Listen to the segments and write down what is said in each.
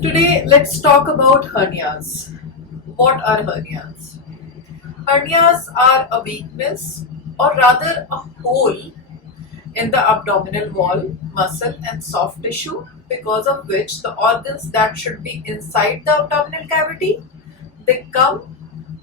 Today, let's talk about hernias. What are hernias? Hernias are a weakness, or rather a hole in the abdominal wall, muscle, and soft tissue, because of which the organs that should be inside the abdominal cavity they come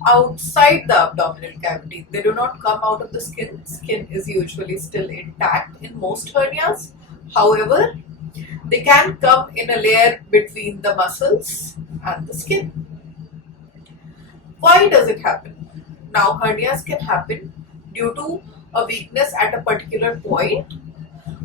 outside the abdominal cavity. They do not come out of the skin. Skin is usually still intact in most hernias. However, they can come in a layer between the muscles and the skin. Why does it happen? Now, hernias can happen due to a weakness at a particular point,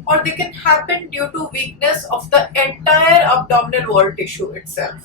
or they can happen due to weakness of the entire abdominal wall tissue itself.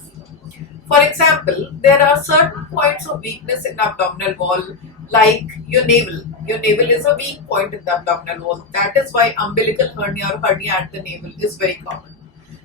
For example, there are certain points of weakness in the abdominal wall, like your navel. Your navel is a weak point in the abdominal wall. That is why umbilical hernia or hernia at the navel is very common.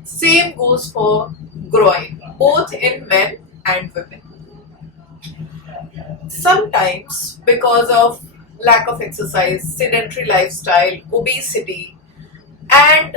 Same goes for groin, both in men and women. Sometimes, because of lack of exercise, sedentary lifestyle, obesity, and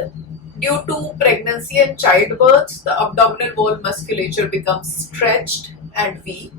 due to pregnancy and childbirth, the abdominal wall musculature becomes stretched and weak.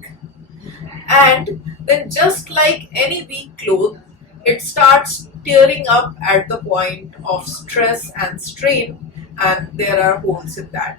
And then, just like any weak cloth, it starts tearing up at the point of stress and strain, and there are holes in that.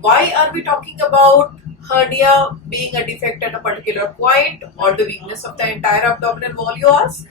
Why are we talking about hernia being a defect at a particular point or the weakness of the entire abdominal wall, you ask?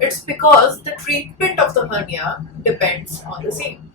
It's because the treatment of the hernia depends on the same.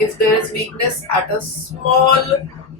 If there is weakness at a small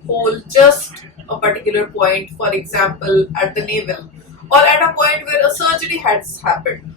hole, just a particular point, for example, at the navel, or at a point where a surgery has happened,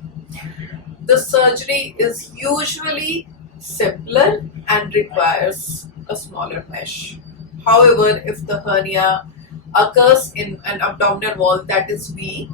the surgery is usually simpler and requires a smaller mesh. However, if the hernia occurs in an abdominal wall that is weak,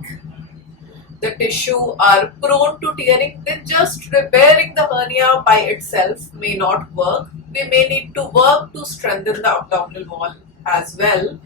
the tissue are prone to tearing, then just repairing the hernia by itself may not work. We may need to work to strengthen the abdominal wall as well.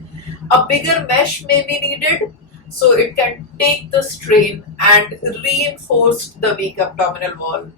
A bigger mesh may be needed so it can take the strain and reinforce the weak abdominal wall.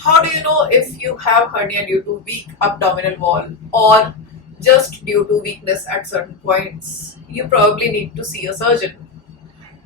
How do you know if you have hernia due to weak abdominal wall or just due to weakness at certain points? You probably need to see a surgeon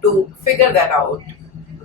to figure that out,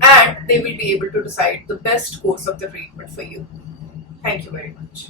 and they will be able to decide the best course of the treatment for you. Thank you very much.